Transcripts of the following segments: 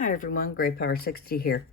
Hi everyone, Gray Power 60 here.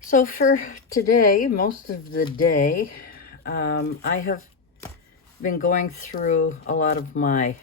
So for today, most of the day, I have been going through a lot of my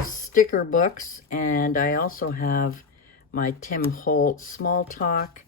sticker books, and I also have my Tim Holtz Small Talk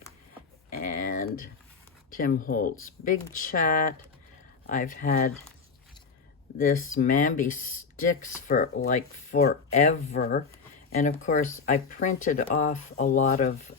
and Tim Holtz Big Chat. I've had this Mamby Sticks for like forever. And of course, I printed off a lot of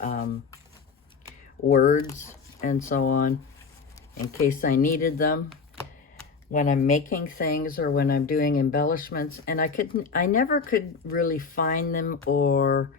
words and so on in case I needed them when I'm making things or when I'm doing embellishments. And I never could really find them, or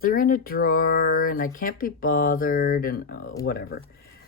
they're in a drawer and I can't be bothered and whatever.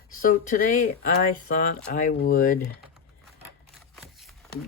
So today I thought I would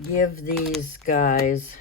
give these guys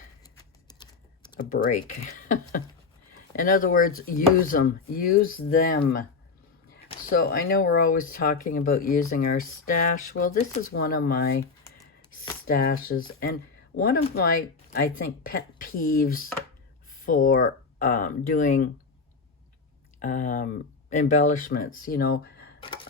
a break. In other words, use them. So I know we're always talking about using our stash. Well, this is one of my stashes, and one of my, I think, pet peeves for doing embellishments. You know,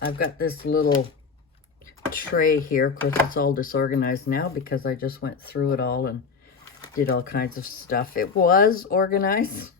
I've got this little tray here. Of course, it's all disorganized now because I just went through it all and did all kinds of stuff. It was organized.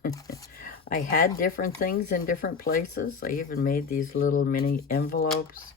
I had different things in different places. I even made these little mini envelopes,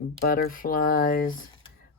butterflies.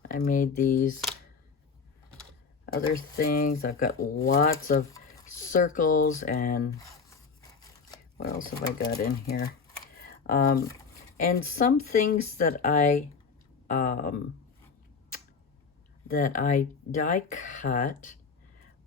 I made these other things. I've got lots of circles, and what else have I got in here? And some things that I die cut.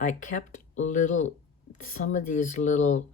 I kept some of these little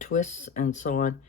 twists and so on.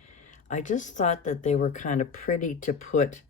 I just thought that they were kind of pretty to put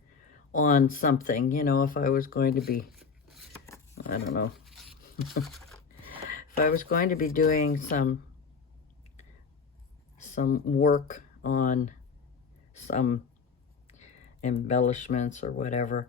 on something, you know, if I was going to be, I don't know, if I was going to be doing some work on some embellishments or whatever.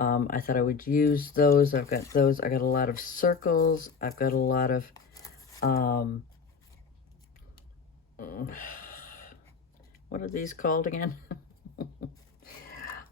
I thought I would use those. I've got those. I got a lot of circles. I've got a lot of, what are these called again?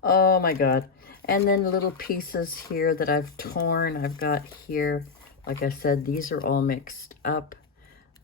Oh my God. And then little pieces here that I've torn. I've got here, like I said, these are all mixed up.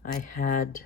I had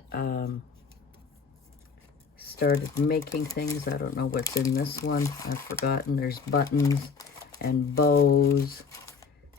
started making things. I don't know what's in this one. I've forgotten. There's buttons and bows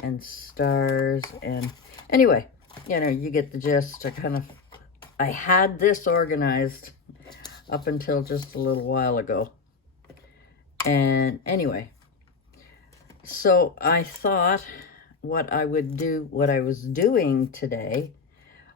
and stars, and anyway, you know, you get the gist. I had this organized up until just a little while ago. And anyway, so I thought what I was doing today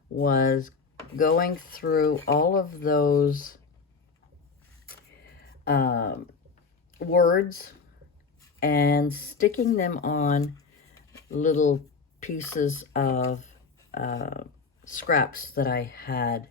was going through all of those words and sticking them on little pieces of scraps that I had.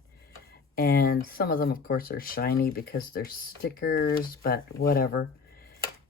And some of them, of course, are shiny because they're stickers, but whatever.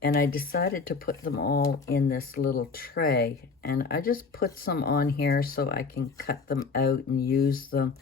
And I decided to put them all in this little tray. And I just put some on here so I can cut them out and use them.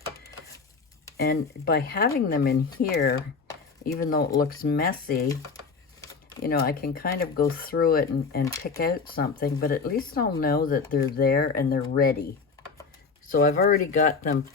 And by having them in here, even though it looks messy, you know, I can kind of go through it and pick out something, but at least I'll know that they're there and they're ready. So I've already got them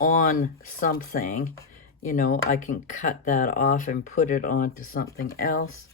on something. You know, I can cut that off and put it onto something else.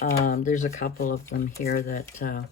There's a couple of them here that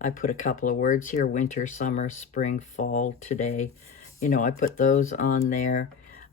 I put a couple of words here: winter, summer, spring, fall, today. You know, I put those on there.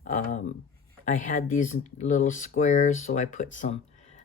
I had these little squares, so I put some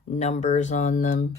numbers on them.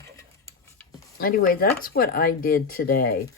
Anyway, that's what I did today.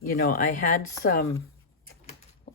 You know, I had some,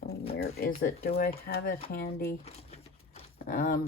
where is it? Do I have it handy?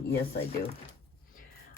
Yes, I do.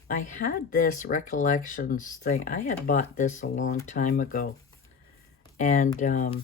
I had this recollections thing. I had bought this a long time ago. And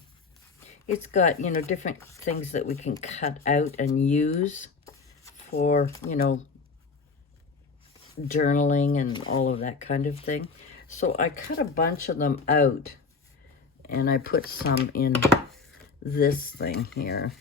it's got, you know, different things that we can cut out and use for, you know, journaling and all of that kind of thing. So I cut a bunch of them out and I put some in this thing here.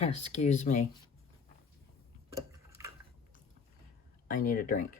Excuse me. I need a drink.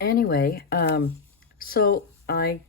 Anyway, so I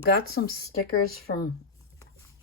got some stickers from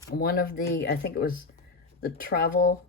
one of the, I think it was the travel,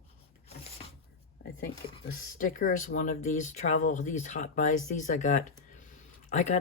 I think the stickers, one of these travel, these hot buys, these I got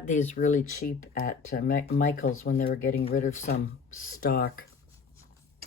these really cheap at Michael's when they were getting rid of some stock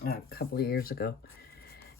a couple of years ago.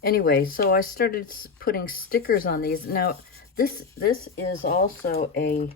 Anyway, so I started putting stickers on these. Now, this is also a,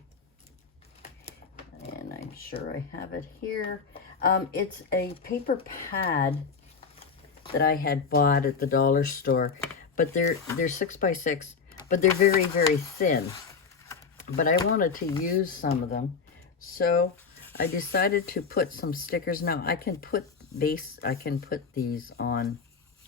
and I'm sure I have it here. It's a paper pad that I had bought at the dollar store, but they're 6x6, but they're very, very thin. But I wanted to use some of them, so I decided to put some stickers. Now I can put these on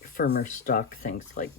firmer stock things like,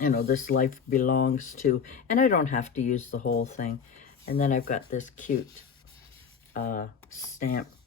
you know, This Life Belongs To, and I don't have to use the whole thing. And then I've got this cute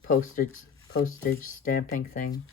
postage stamping thing.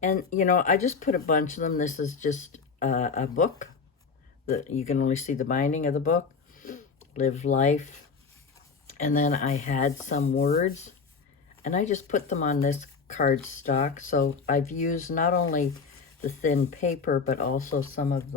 And, you know, I just put a bunch of them. This is just a book that you can only see the binding of the book. Live Life. And then I had some words, and I just put them on this cardstock. So I've used not only the thin paper, but also some of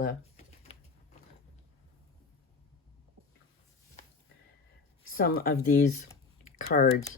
these cards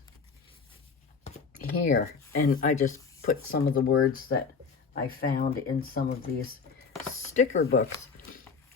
here, and I just put some of the words that I found in some of these sticker books.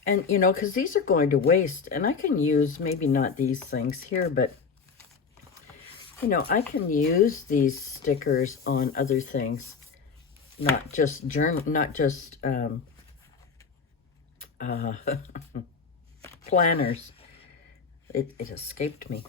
And, you know, because these are going to waste, and I can use, maybe not these things here, but, you know, I can use these stickers on other things, not just planners. It escaped me.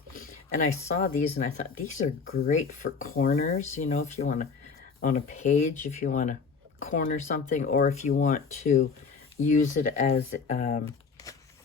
And I saw these, and I thought, these are great for corners, you know, if you want to, on a page, if you want to corner something, or if you want to use it as,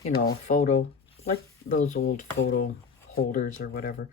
you know, a photo, like those old photo holders or whatever.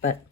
But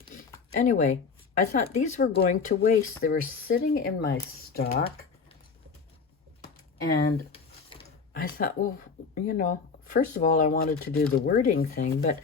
anyway, I thought these were going to waste. They were sitting in my stock, and I thought, well, you know, first of all, I wanted to do the wording thing, but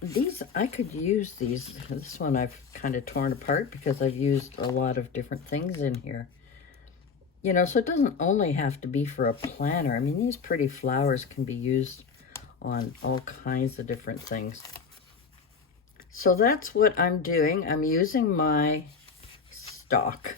these, I could use these. This one I've kind of torn apart because I've used a lot of different things in here. You know, so it doesn't only have to be for a planner. I mean, these pretty flowers can be used on all kinds of different things. So that's what I'm doing. I'm using my stock,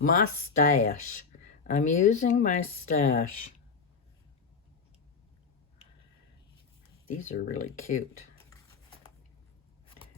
my stash. I'm using my stash. These are really cute.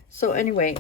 So anyway,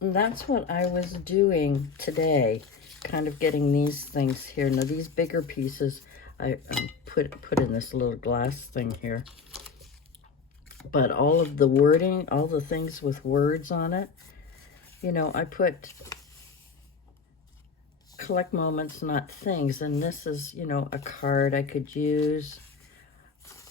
that's what I was doing today, kind of getting these things here. Now these bigger pieces I put in this little glass thing here. But all of the wording, all the things with words on it, you know, I put collect moments, not things. And this is, you know, a card I could use.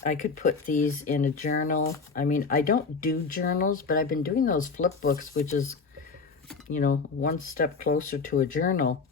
I could put these in a journal. I mean, I don't do journals, but I've been doing those flip books, which is, you know, one step closer to a journal.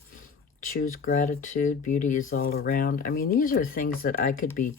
Choose gratitude, beauty is all around. I mean, these are things that I could be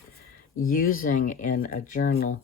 using in a journal.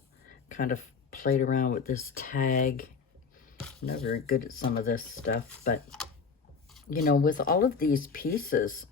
Kind of played around with this tag. I'm not very good at some of this stuff, but, you know, with all of these pieces,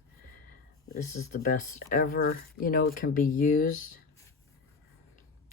this is the best ever. You know, it can be used.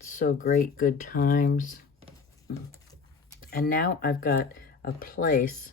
So great, good times. And now I've got a place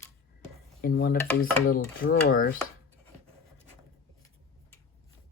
in one of these little drawers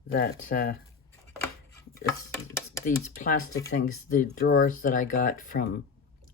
that it's these plastic things, the drawers that I got from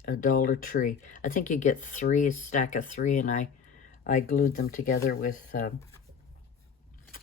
a Dollar Tree. I think you get a stack of 3, and I glued them together with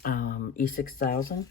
E6000.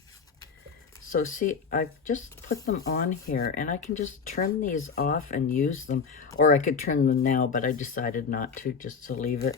So see, I've just put them on here, and I can just trim these off and use them. Or I could trim them now, but I decided not to, just to leave it.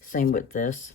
Same with this.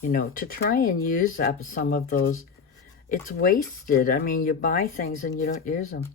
You know, to try and use up some of those, it's wasted. I mean, you buy things and you don't use them.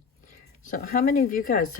So how many of you guys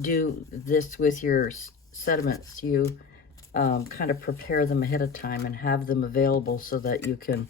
do this with your sediments? You kind of prepare them ahead of time and have them available so that you can,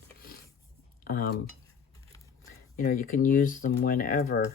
you can use them whenever.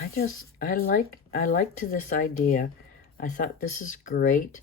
I liked this idea. I thought this is great.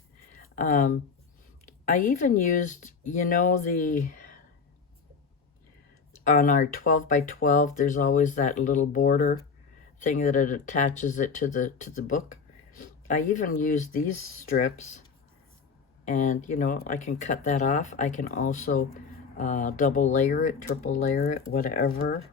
I even used, on our 12 by 12, there's always that little border thing that it attaches it to the book. I even used these strips, and I can cut that off. I can also double layer it, triple layer it, whatever.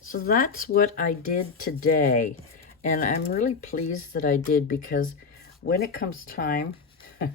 So that's what I did today, and I'm really pleased that I did, because when it comes time for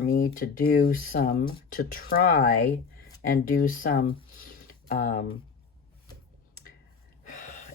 me to try and do some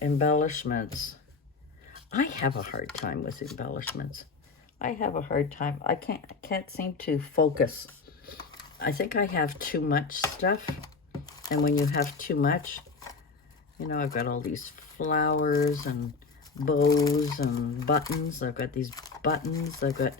embellishments, I have a hard time with embellishments. I have a hard time. I can't seem to focus. I think I have too much stuff, and when you have too much, I've got all these flowers and bows and buttons. I've got these buttons. I've got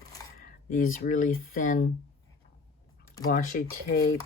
these really thin washi tape.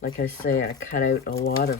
Like I say, I cut out a lot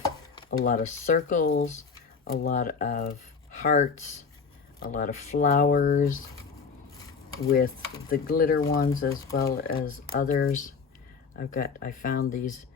of circles, a lot of hearts, a lot of flowers with the glitter ones as well as others. I found these.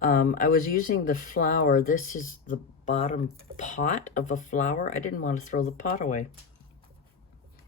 I was using the flower. This is the bottom pot of a flower. I didn't want to throw the pot away.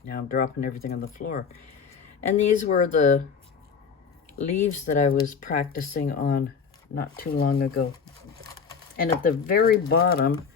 Now I'm dropping everything on the floor. And these were the leaves that I was practicing on not too long ago. And at the very bottom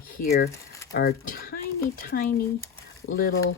here are tiny, tiny little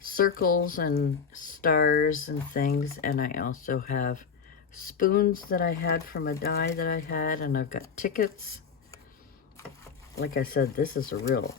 circles and stars and things. And I also have spoons that I had from a die that I had, and I've got tickets. Like I said, this is a real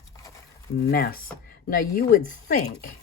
mess. Now you would think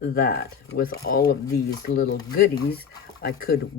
that with all of these little goodies, I could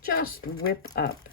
just whip up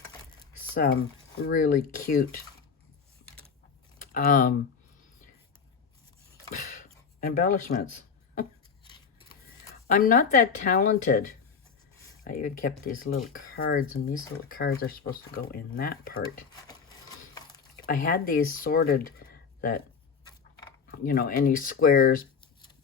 some really cute embellishments. I'm not that talented. I even kept these little cards, and these little cards are supposed to go in that part. I had these sorted that, any squares,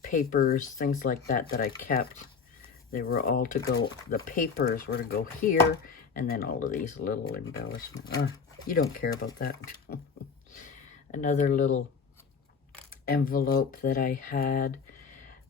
papers, things like that I kept. They were all to go, the papers were to go here, and then all of these little embellishments. You don't care about that. Another little envelope that I had.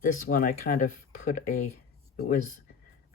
This one I kind of put it was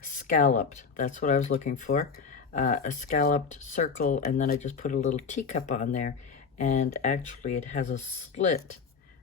scalloped. That's what I was looking for. A scalloped circle, and then I just put a little teacup on there. And actually it has a slit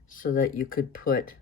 so that you could put,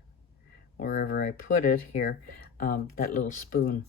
wherever I put it here, that little spoon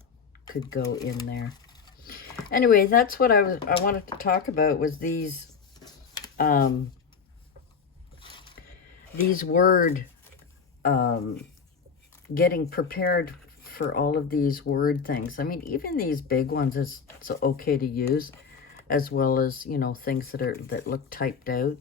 could go in there. Anyway, that's what I wanted to talk about, was these word, getting prepared for all of these word things. I mean, even these big ones, it's okay to use, as well as, things that look typed out.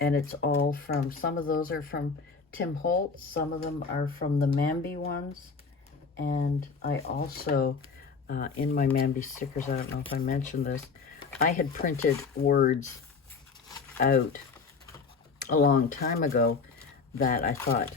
And it's all from, some of those are from Tim Holtz, some of them are from the Mambi ones. And I also, in my Mambi stickers, I don't know if I mentioned this, I had printed words out a long time ago that I thought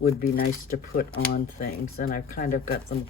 would be nice to put on things, and I've kind of got them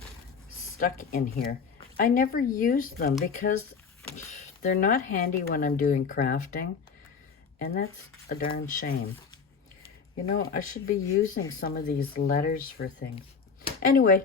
stuck in here. I never use them because they're not handy when I'm doing crafting, and that's a darn shame. I should be using some of these letters for things. Anyway,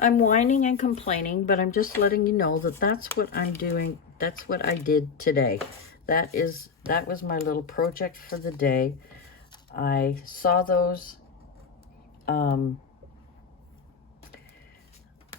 I'm whining and complaining, but I'm just letting you know that that's what I'm doing. That's what I did today. That was my little project for the day. I saw those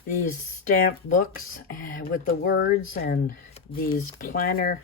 these stamp books with the words, and these planner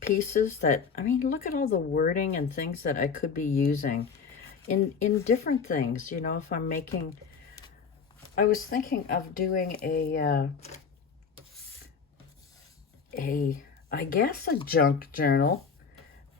pieces that, I mean, look at all the wording and things that I could be using in different things. If I'm making, I was thinking of doing a I guess, a junk journal,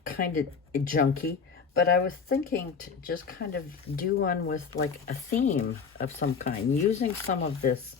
kind of junky, but I was thinking to just kind of do one with like a theme of some kind, using some of this,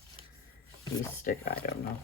I don't know,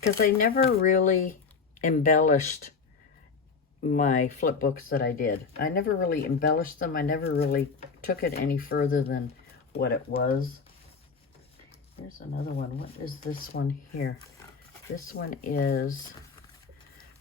because I never really embellished my flip books that I did. I never really embellished them. I never really took it any further than what it was. Here's another one. What is this one here? This one is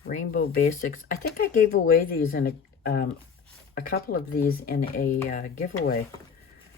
Rainbow Basics. I think I gave away these in a couple of these in a giveaway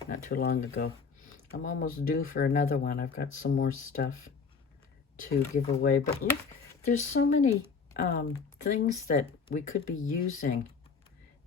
not too long ago. I'm almost due for another one. I've got some more stuff to give away. But look, there's so many things that we could be using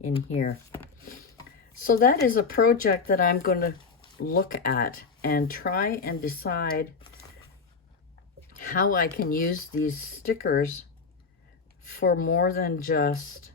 in here. So that is a project that I'm going to look at and try and decide how I can use these stickers for more than just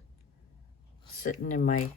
sitting in my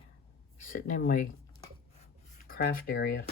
craft area.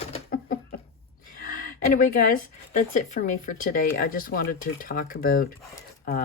Anyway, guys, that's it for me for today. I just wanted to talk about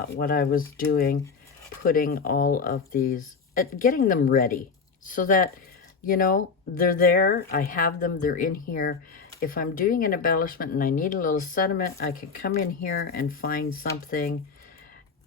what I was doing, putting all of these, getting them ready so that, you know, they're there. I have them. They're in here. If I'm doing an embellishment and I need a little sentiment, I can come in here and find something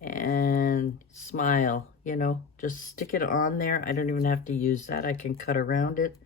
and smile, you know, just stick it on there. I don't even have to use that. I can cut around it.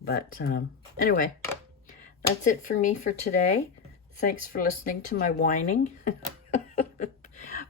But anyway, that's it for me for today. Thanks for listening to my whining.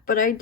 But I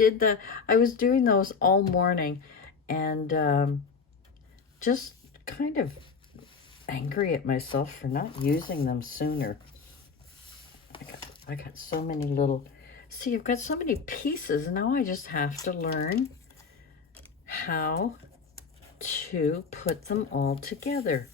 was doing those all morning and just kind of angry at myself for not using them sooner. I got so many little, see, I've got so many pieces. Now I just have to learn how to put them all together.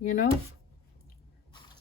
You know,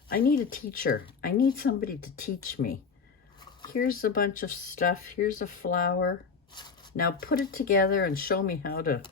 I need a teacher. I need somebody to teach me. Here's a bunch of stuff. Here's a flower. Now put it together and show me how to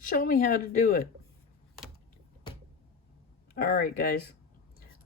show me how to do it. All right, guys.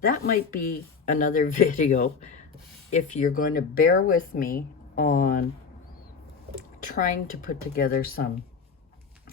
That might be another video if you're going to bear with me on trying to put together some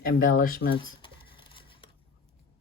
embellishments.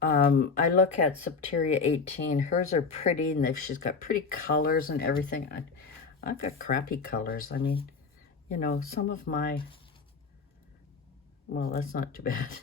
I look at Septeria 18. Hers are pretty, and she's got pretty colors and everything. I've got crappy colors. I mean, you know, some of my, well, that's not too bad.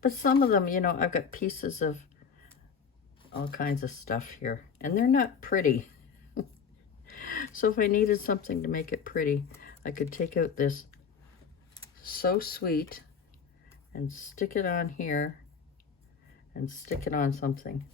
But some of them, you know, I've got pieces of all kinds of stuff here, and they're not pretty. So if I needed something to make it pretty, I could take out this So Sweet and stick it on here and stick it on something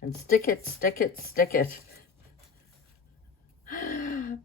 and stick it.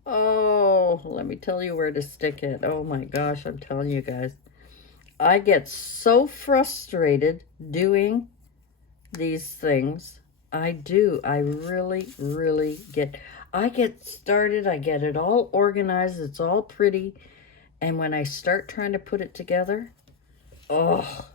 Oh, let me tell you where to stick it. Oh my gosh, I'm telling you guys, I get so frustrated doing these things. I do. I really get, I get started, I get it all organized, it's all pretty, and when I start trying to put it together, oh,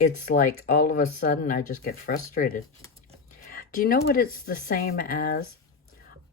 it's like all of a sudden I just get frustrated. Do you know what it's the same as?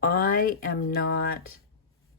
I am not,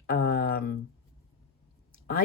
I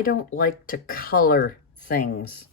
don't like to color things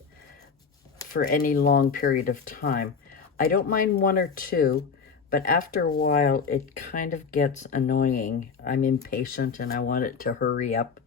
for any long period of time. I don't mind one or two, but after a while it kind of gets annoying. I'm impatient and I want it to hurry up.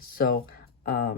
So, a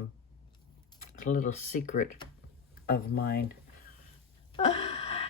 little secret of mine.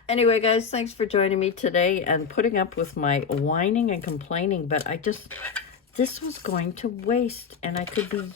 Anyway, guys, thanks for joining me today and putting up with my whining and complaining, but this was going to waste, and I could be,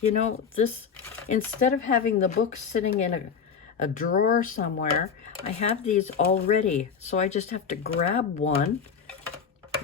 you know, this, instead of having the books sitting in a drawer somewhere, I have these already, so I just have to grab one,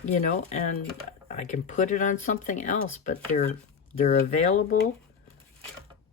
you know, and I can put it on something else, but they're available,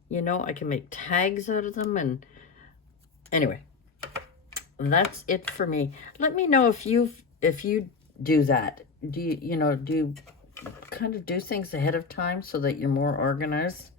you know, I can make tags out of them, and anyway. That's it for me. Let me know if you do that. Do you kind of do things ahead of time so that you're more organized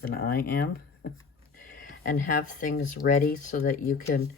than I am, and have things ready so that you can,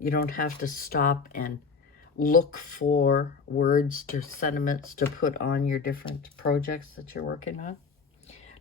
you don't have to stop and look for words to sentiments to put on your different projects that you're working on?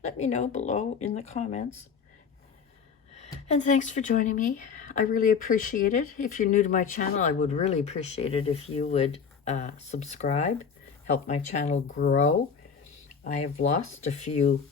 Let me know below in the comments. And thanks for joining me. I really appreciate it. If you're new to my channel, I would really appreciate it if you would subscribe, help my channel grow. I have lost a few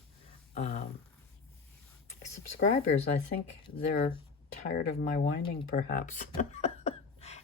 subscribers. I think they're tired of my whining, perhaps.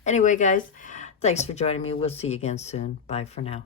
Anyway, guys, thanks for joining me. We'll see you again soon. Bye for now.